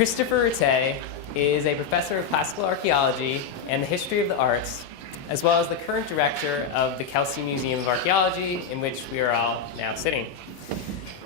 Christopher Ratte is a professor of classical archaeology and the history of the arts, as well as the current director of the Kelsey Museum of Archaeology, in which we are all now sitting.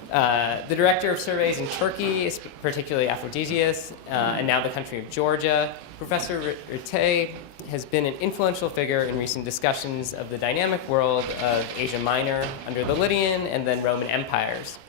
The director of surveys in Turkey, particularly Aphrodisias, and now the country of Georgia. Professor Ratte has been an influential figure in recent discussions of the dynamic world of Asia Minor under the Lydian and then Roman empires.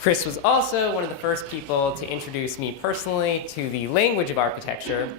Chris was also one of the first people to introduce me personally to the language of architecture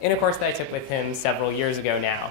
in a course that I took with him several years ago now.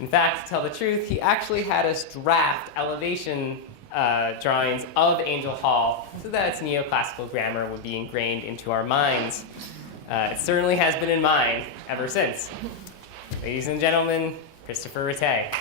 In fact, to tell the truth, he actually had us draft elevation drawings of Angel Hall so that its neoclassical grammar would be ingrained into our minds. It certainly has been in mine ever since. Ladies and gentlemen, Christopher Ratte.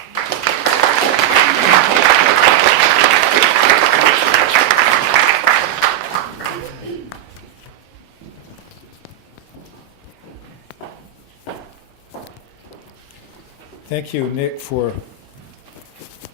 Thank you, Nick, for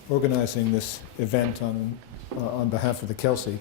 organizing this event on behalf of the Kelsey.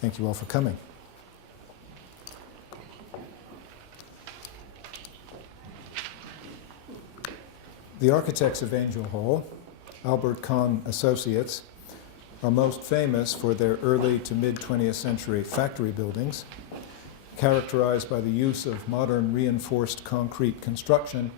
Thank you all for coming. The architects of Angel Hall, Albert Kahn Associates, are most famous for their early to mid-20th century factory buildings, characterized by the use of modern reinforced concrete construction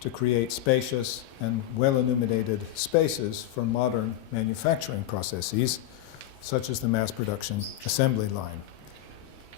to create spacious and well-illuminated spaces for modern manufacturing processes, such as the mass production assembly line.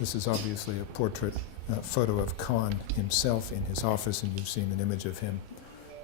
This is obviously a portrait photo of Kahn himself in his office, and you've seen an image of him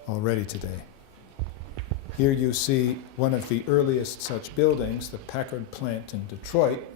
already today. Here you see one of the earliest such buildings, the Packard plant in Detroit,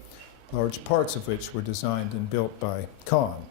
large parts of which were designed and built by Kahn.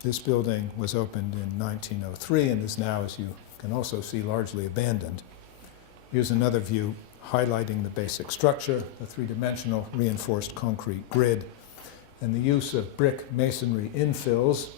This building was opened in 1903 and is now, as you can also see, largely abandoned. Here's another view highlighting the basic structure, the three-dimensional reinforced concrete grid, and the use of brick masonry infills,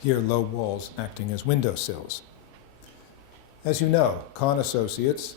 here low walls acting as windowsills. As you know, Kahn Associates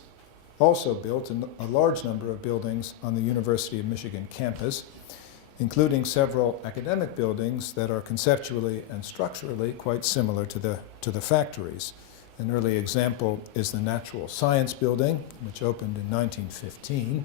also built a large number of buildings on the University of Michigan campus, including several academic buildings that are conceptually and structurally quite similar to the factories. An early example is the Natural Science Building, which opened in 1915.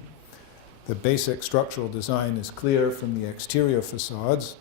The basic structural design is clear from the exterior facades,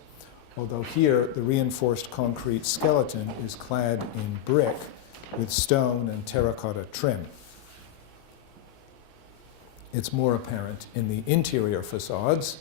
although here the reinforced concrete skeleton is clad in brick with stone and terracotta trim. It's more apparent in the interior facades,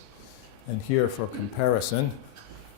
and here for comparison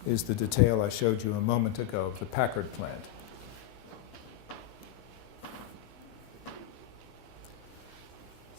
is the detail I showed you a moment ago of the Packard plant.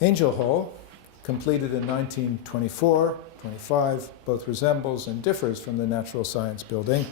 Angel Hall, completed in 1924-25, both resembles and differs from the Natural Science Building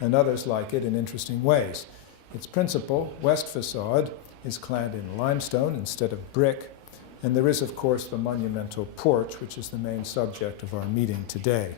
and others like it in interesting ways. Its principal, west facade, is clad in limestone instead of brick, and there is, of course, the monumental porch, which is the main subject of our meeting today.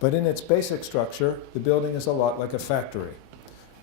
But in its basic structure, the building is a lot like a factory,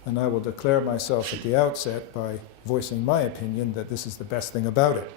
and I will declare myself at the outset by voicing my opinion that this is the best thing about it.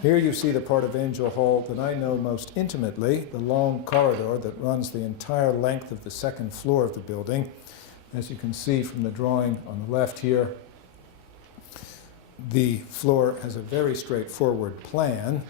Here you see the part of Angel Hall that I know most intimately, the long corridor that runs the entire length of the second floor of the building. As you can see from the drawing on the left here, the floor has a very straightforward plan.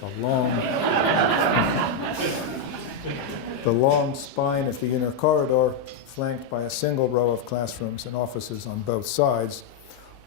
The long spine of the inner corridor, flanked by a single row of classrooms and offices on both sides,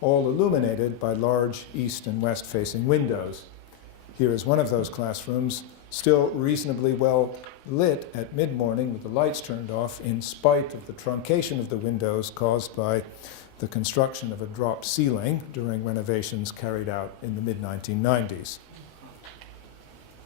all illuminated by large east and west facing windows. Here is one of those classrooms, still reasonably well lit at mid-morning with the lights turned off in spite of the truncation of the windows caused by the construction of a drop ceiling during renovations carried out in the mid-1990s.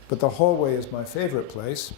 But the hallway is my favorite place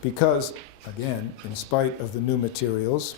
because, again, in spite of the new materials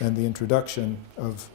and the introduction of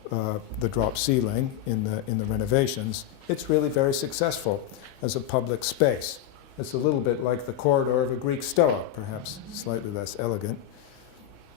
the drop ceiling in the renovations, it's really very successful as a public space. It's a little bit like the corridor of a Greek stoa, perhaps slightly less elegant.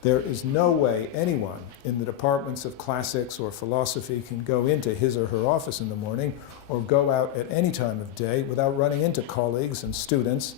There is no way anyone in the departments of classics or philosophy can go into his or her office in the morning or go out at any time of day without running into colleagues and students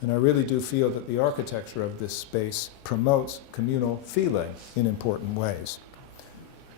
And I really do feel that the architecture of this space promotes communal feeling in important ways.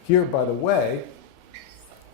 Here, by the way,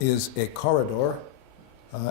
is a corridor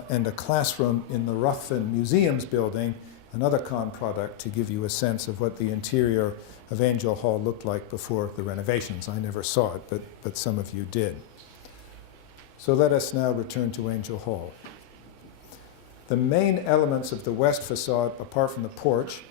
and a classroom in the Ruthven Museums building, another Kahn product, to give you a sense of what the interior of Angel Hall looked like before the renovations. I never saw it, but some of you did. So let us now return to Angel Hall. The main elements of the west facade, apart from the porch,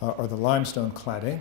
are the limestone cladding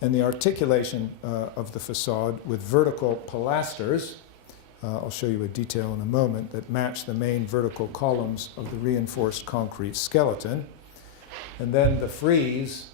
and the articulation of the facade with vertical pilasters. I'll show you a detail in a moment, that match the main vertical columns of the reinforced concrete skeleton. And then the frieze,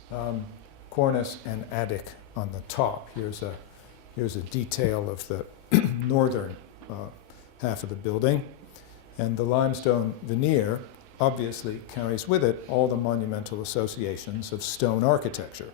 cornice and attic on the top. Here's a detail of the northern half of the building. And the limestone veneer obviously carries with it all the monumental associations of stone architecture.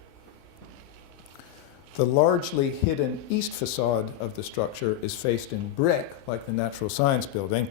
The largely hidden east facade of the structure is faced in brick, like the Natural Science Building,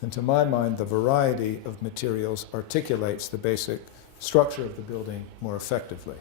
and to my mind, the variety of materials articulates the basic structure of the building more effectively.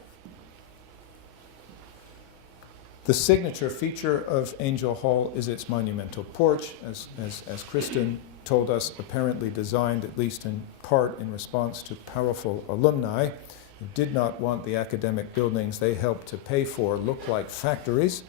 The signature feature of Angel Hall is its monumental porch, as Kristen told us, apparently designed at least in part in response to powerful alumni who did not want the academic buildings they helped to pay for look like factories,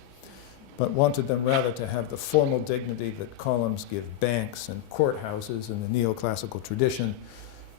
but wanted them rather to have the formal dignity that columns give banks and courthouses in the neoclassical tradition,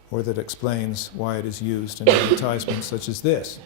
or that explains why it is used in advertisements such as this.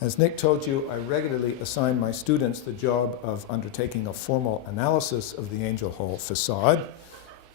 As Nick told you, I regularly assign my students the job of undertaking a formal analysis of the Angel Hall facade,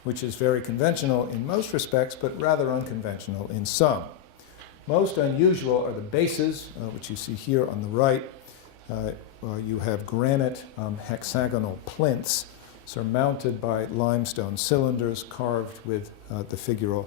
which is very conventional in most respects, but rather unconventional in some. Most unusual are the bases, which you see here on the right. You have granite hexagonal plinths surmounted by limestone cylinders carved with the figural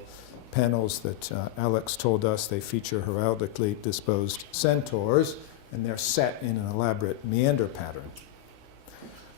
panels that Alex told us they feature heraldically disposed centaurs, and they're set in an elaborate meander pattern.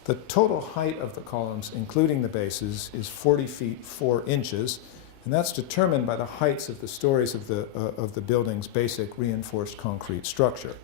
The total height of the columns, including the bases, is 40 feet 4 inches, and that's determined by the heights of the stories of the building's basic reinforced concrete structure.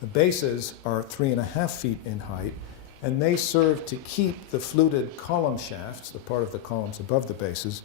The bases are 3.5 feet in height, and they serve to keep the fluted column shafts, the part of the columns above the bases,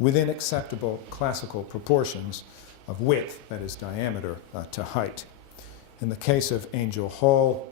within acceptable classical proportions of width, that is diameter, to height. In the case of Angel Hall,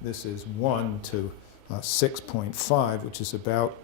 this is 1 to 6.5, which is about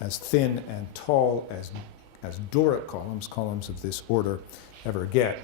as thin and tall as Doric columns of this order, ever get.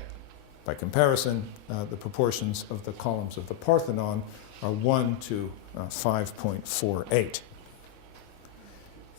By comparison, the proportions of the columns of the Parthenon are 1 to 5.48.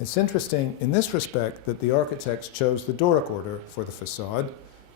It's interesting in this respect that the architects chose the Doric order for the facade,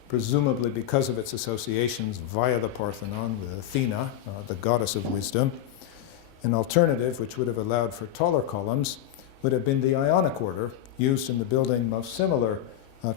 presumably because of its associations via the Parthenon with Athena, the goddess of wisdom. An alternative, which would have allowed for taller columns, would have been the Ionic order, used in the building most similar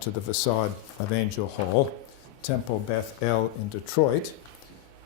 to the facade of Angel Hall, Temple Beth El in Detroit,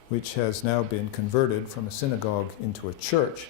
which has now been converted from a synagogue into a church,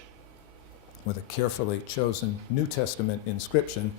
with a carefully chosen New Testament inscription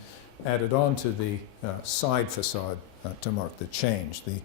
added on to the side facade to mark the change. The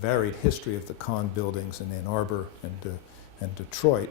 varied history of the Kahn buildings in Ann Arbor and Detroit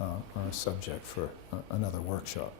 are a subject for another workshop.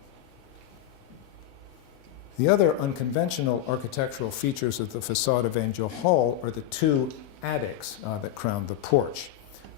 The other unconventional architectural features of the facade of Angel Hall are the two attics that crown the porch.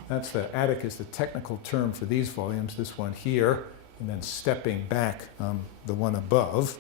The attic is the technical term for these volumes, this one here, and then stepping back the one above.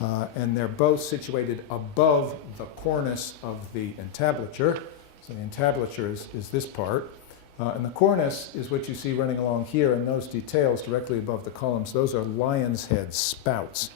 And they're both situated above the cornice of the entablature. So the entablature is this part. And the cornice is what you see running along here, and those details directly above the columns, those are lion's head spouts,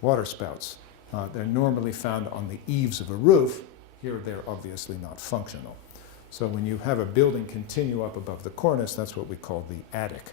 water spouts. They're normally found on the eaves of a roof. Here they're obviously not functional. So when you have a building continue up above the cornice, that's what we call the attic.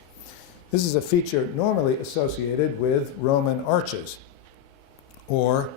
This is a feature normally associated with Roman arches or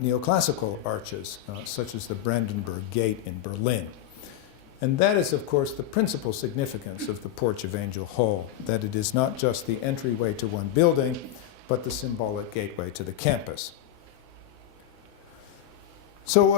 neoclassical arches, such as the Brandenburg Gate in Berlin. And that is, of course, the principal significance of the porch of Angel Hall, that it is not just the entryway to one building, but the symbolic gateway to the campus. So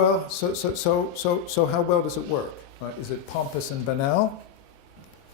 how well does it work? Is it pompous and banal,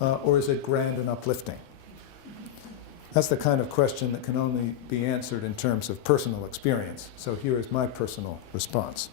or is it grand and uplifting? That's the kind of question that can only be answered in terms of personal experience. So here is my personal response.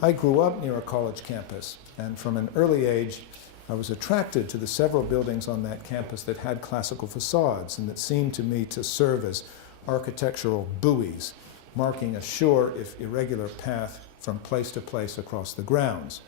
I grew up near a college campus, and from an early age, I was attracted to the several buildings on that campus that had classical facades and that seemed to me to serve as architectural buoys, marking a sure, if irregular, path from place to place across the grounds.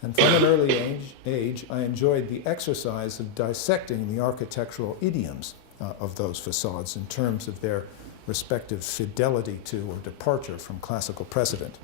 And from an early age, I enjoyed the exercise of dissecting the architectural idioms of those facades in terms of their respective fidelity to or departure from classical precedent.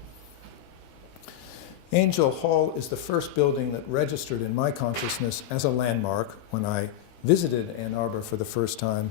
Angel Hall is the first building that registered in my consciousness as a landmark when I visited Ann Arbor for the first time.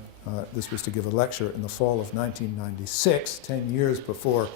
This was to give a lecture in the fall of 1996, 10 years before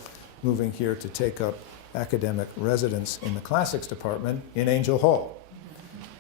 moving here to take up academic residence in the classics department in Angel Hall.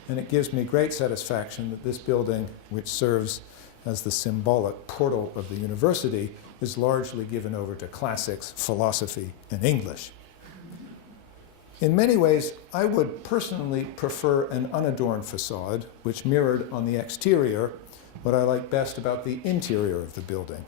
And it gives me great satisfaction that this building, which serves as the symbolic portal of the university, is largely given over to classics, philosophy, and English. In many ways, I would personally prefer an unadorned facade, which mirrored on the exterior what I like best about the interior of the building,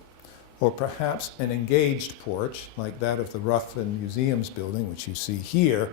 or perhaps an engaged porch, like that of the Ruthven Museum's building, which you see here,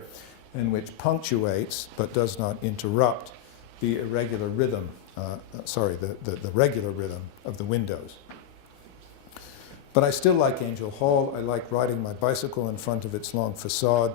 and which punctuates, but does not interrupt, the irregular rhythm, the regular rhythm of the windows. But I still like Angel Hall. I like riding my bicycle in front of its long facade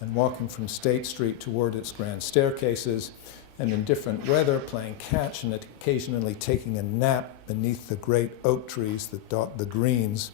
and walking from State Street toward its grand staircases, and in different weather playing catch and occasionally taking a nap beneath the great oak trees that dot the greens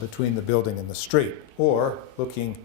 between the building and the street, or looking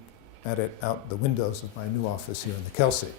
at it out the windows of my new office here in the Kelsey.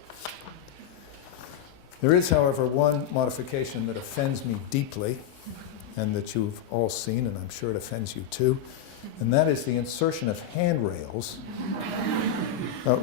There is, however, one modification that offends me deeply, and that you've all seen, and I'm sure it offends you too, and that is the insertion of handrails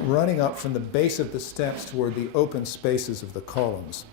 running up from the base of the steps toward the open spaces of the columns.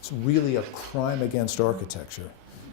It's really a crime against architecture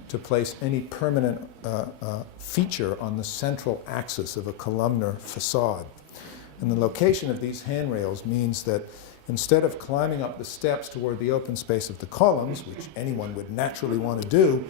to place any permanent feature on the central axis of a columnar facade. And the location of these handrails means that instead of climbing up the steps toward the open space of the columns, which anyone would naturally want to do,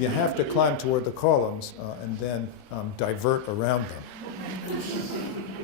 you have to climb toward the columns and then divert around them.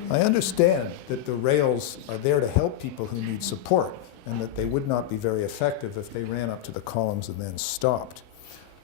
I understand that the rails are there to help people who need support, and that they would not be very effective if they ran up to the columns and then stopped.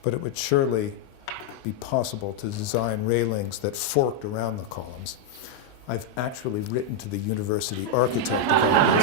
But it would surely be possible to design railings that forked around the columns. I've actually written to the university architect about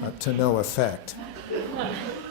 this to no effect.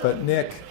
But Nick,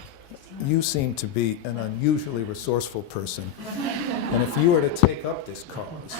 you seem to be an unusually resourceful person, and if you were to take up this cause,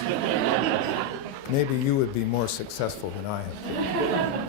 maybe you would be more successful than I have been.